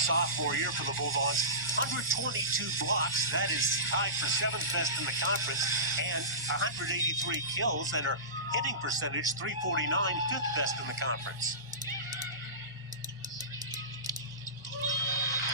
sophomore year for the Bulldogs. 122 blocks. That is tied for 7th best in the conference, and 183 kills, and her hitting percentage 349, 5th best in the conference.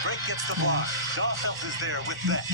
Drake gets the block. Dahlfeld is there with Beck.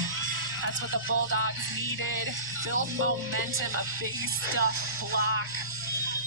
That's what the Bulldogs needed. Build momentum, a big stuff block.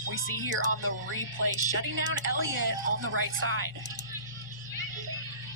We see here on the replay, shutting down Elliott on the right side.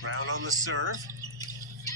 Brown on the serve.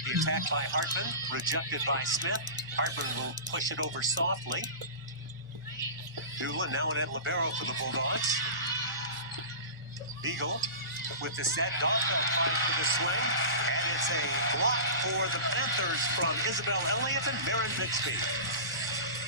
The attack by Hartman, rejected by Smith. Hartman will push it over softly. Doolin now in at libero for the Bulldogs. Beagle with the set. Dahlfeld tries for the swing. And it's a block for the Panthers from Isabel Elliott and Maren Bixby.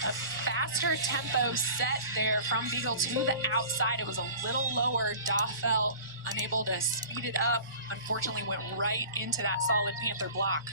A faster tempo set there from Beagle to the outside. It was a little lower. Dahlfeld unable to speed it up. Unfortunately went right into that solid Panther block.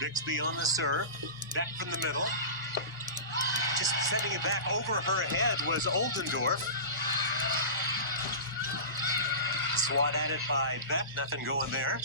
Bixby on the serve. Back from the middle. Just sending it back over her head was Oldendorf. Swat at it by Beck. Nothing going there.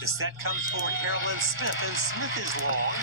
The set comes for Carolyn Smith, and Smith is long.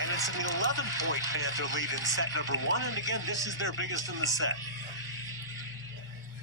And it's an 11-point Panther lead in set number 1. And again, this is their biggest in the set.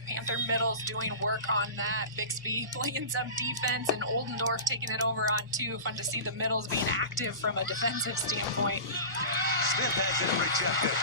Panther middles doing work on that. Bixby playing some defense, and Oldendorf taking it over on 2. Fun to see the middles being active from a defensive standpoint. Smith has it rejected.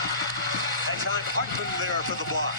That time Hartman there for the block.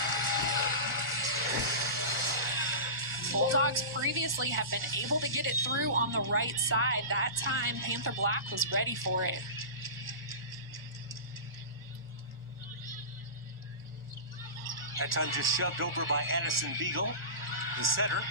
Bulldogs previously have been able to get it through on the right side. That time, Panther Black was ready for it. That time just shoved over by Addison Beagle, the setter.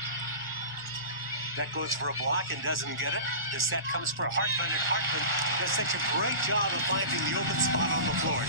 That goes for a block and doesn't get it. The set comes for Hartman, and Hartman does such a great job of finding the open spot on the floor.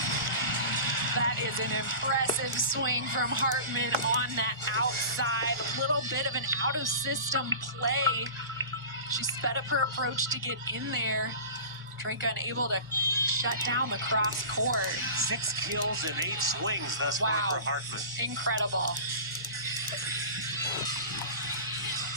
That is an impressive swing from Hartman on that outside. A little bit of an out-of-system play. She sped up her approach to get in there. Drake unable to shut down the cross court. 6 kills and 8 swings thus far for Hartman. Incredible.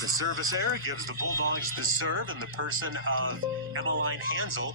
The service error gives the Bulldogs the serve in the person of Emmeline Hansel.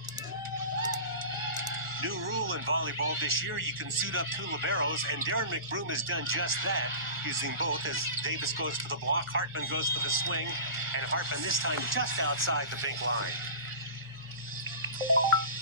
New rule in volleyball this year, you can suit up 2 liberos, and Darren McBroom has done just that, using both as Davis goes for the block, Hartman goes for the swing, and Hartman this time just outside the pink line.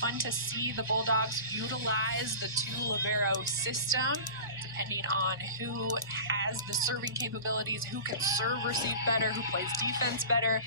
Fun to see the Bulldogs utilize the 2 libero system, depending on who has the serving capabilities, who can serve, receive better, who plays defense better.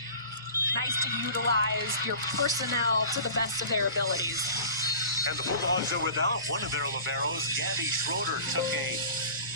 Nice to utilize your personnel to the best of their abilities. And the Bulldogs are without one of their liberos. Gabby Schroeder took a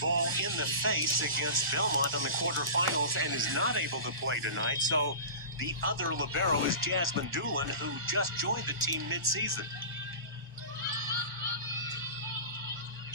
ball in the face against Belmont in the quarterfinals and is not able to play tonight. So the other libero is Jasmine Doolin, who just joined the team mid-season.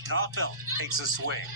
Dahlfeld takes a swing,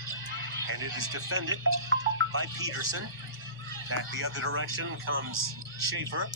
and it is defended by Peterson. Back the other direction comes Schaefer.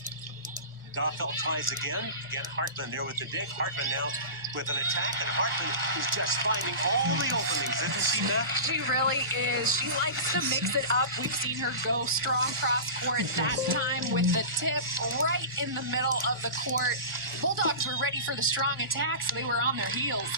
Dahlfeld tries again. Again, Hartman there with the dig. Hartman now with an attack, and Hartman is just finding all the openings. Isn't she, Beth? She really is. She likes to mix it up. We've seen her go strong cross court, that time with the tip right in the middle of the court. Bulldogs were ready for the strong attack, so they were on their heels.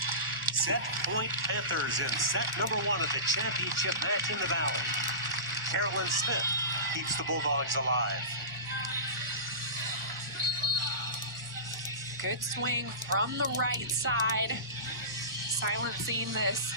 Set point Panthers in set number 1 of the championship match in the Valley. Carolyn Smith keeps the Bulldogs alive. Good swing from the right side, silencing this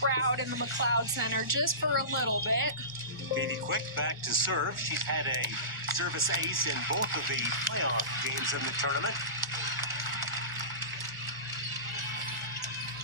crowd in the McLeod Center just for a little bit. Katie Quick back to serve. She's had a service ace in both of the playoff games in the tournament.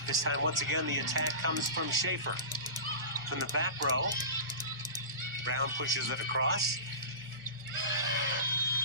This time, once again, the attack comes from Schaefer. From the back row, Brown pushes it across.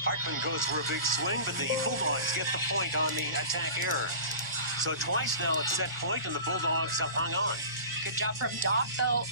Hartman goes for a big swing, but the Bulldogs get the point on the attack error. So twice now at set point, and the Bulldogs have hung on. Good job from Dahlfeld.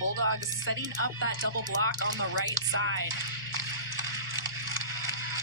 Bulldogs setting up that double block on the right side.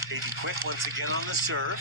Katie Quick once again on the serve.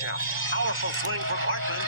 Now, powerful swing from Hartman,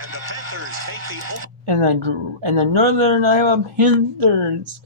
and the Panthers take the and the Northern Iowa Panthers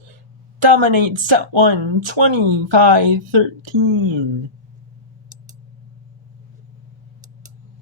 dominates set 1, 25-13.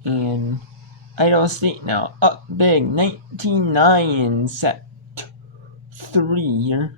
And Idaho State now up big, 19-9 set 3.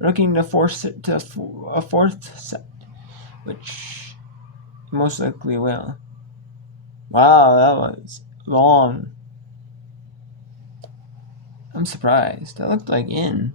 Looking to force it to a fourth set, which most likely will. Wow, that was long. I'm surprised. That looked like in.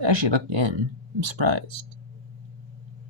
It actually looked in. I'm surprised.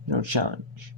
No challenge.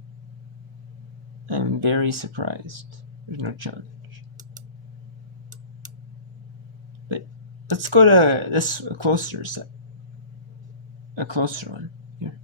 I'm very surprised. There's no challenge. But let's go to this closer set. A closer one here.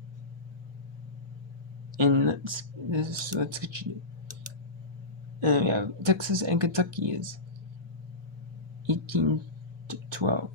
And let's get you. And yeah, Texas and Kentucky is 18-12.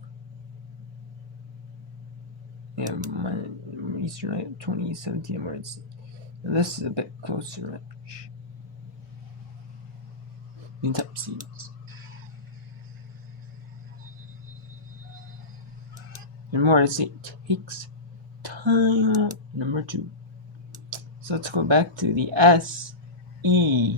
Yeah, Eastern Night 2017 where it's. This is a bit closer range. The top seeds. And more as it takes time. Number 2. So let's go back to the SEC,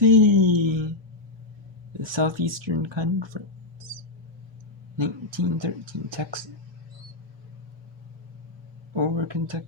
the Southeastern Conference. 1913 Texas over Kentucky.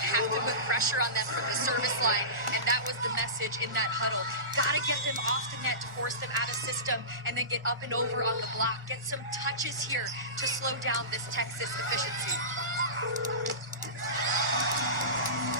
Have to put pressure on them from the service line, and that was the message in that huddle. Gotta get them off the net to force them out of system, and then get up and over on the block. Get some touches here to slow down this Texas efficiency.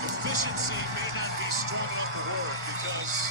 Efficiency may not be strong enough to work because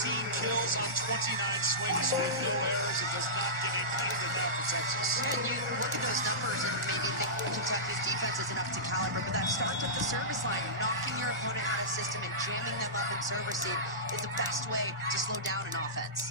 15 kills on 29 swings with no errors. It does not get any better than that for Texas. And you look at those numbers and maybe think Kentucky's defense isn't up to caliber, but that starts at the service line. Knocking your opponent out of system and jamming them up in serve receive is the best way to slow down an offense.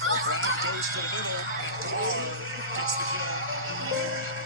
The drive goes to the middle, and Carr gets the kill.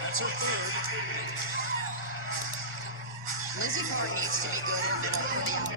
That's her third. Lizzie Carr needs to be good in the middle for the out.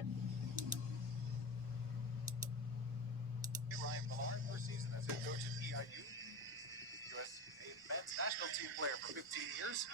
Ryan Millard, first season as head coach at EIU. USA men's national team player for 15 years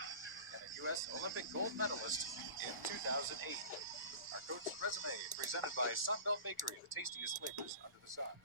and a U.S. Olympic gold medalist in 2008. Our coach's resume presented by Sunbelt Bakery, the tastiest flavors under the sun.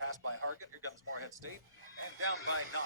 Pass by Hargan. Here comes Morehead State. And down by 9.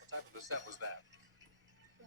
What type of a set was that?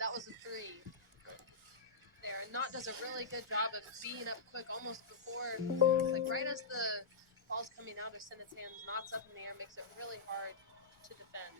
That was a 3. There. And Knott does a really good job of being up quick almost before, like right as the ball's coming out of Sennett's hands. Knott's up in the air, makes it really hard to defend.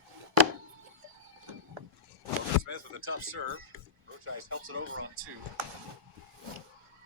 Smith with a tough serve. Rochise helps it over on 2.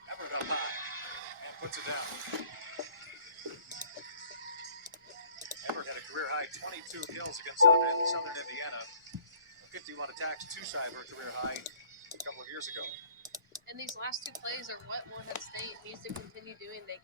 Everett up high and puts it down. Everett had a career-high 22 kills against Southern Indiana. 51 attacks, 2 shy of her career high a couple of years ago. And these last 2 plays are what Morehead State needs to continue doing. They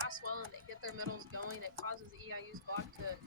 pass well and they get their middles going. It causes EIU's block to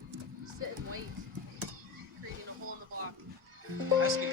sit and wait, creating a hole in the block. Maheski.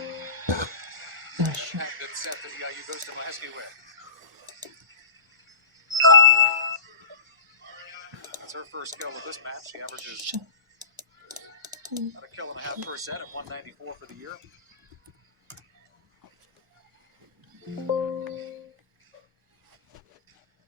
That patented set that EIU goes to Maheski with. That's her first kill of this match. She averages about a kill and a half per set at 194 for the year.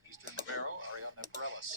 Eastern Rivero, Ariadna Perelis.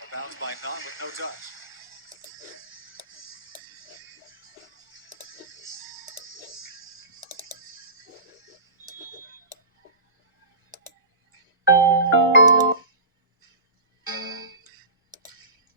A bounce by Knott with no touch.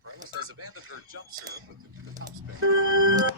Perelis has abandoned her jump serve with the top spin. About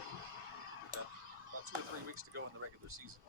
2 or 3 weeks to go in the regular season.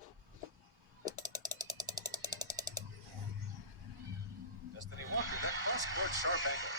Destiny Walker, that cross-court sharp angle.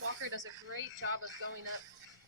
Walker does a great job of going up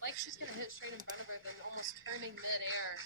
like she's going to hit straight in front of her, then almost turning mid-air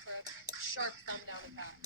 for a sharp thumb down attack.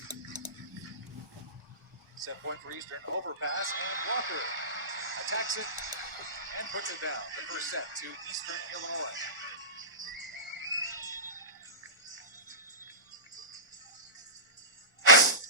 Set point for Eastern, overpass, and Walker attacks it and puts it down. The first set to Eastern Illinois.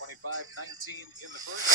(25-19) in the first.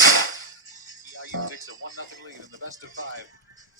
EIU takes a 1-0 lead in the best-of-5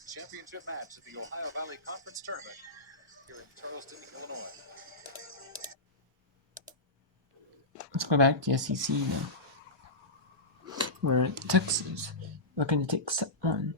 championship match at the Ohio Valley Conference Tournament here in Charleston, Illinois. Let's go back to SEC. Where Texas looking to take set 1.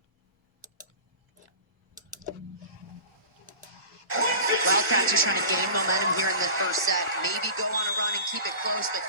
Wildcats are trying to gain momentum here in the first set. Maybe go on a run and keep it close, but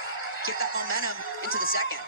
get that momentum into the second.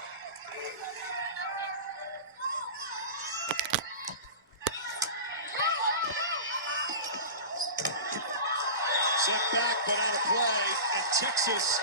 Set back, but out of play, and Texas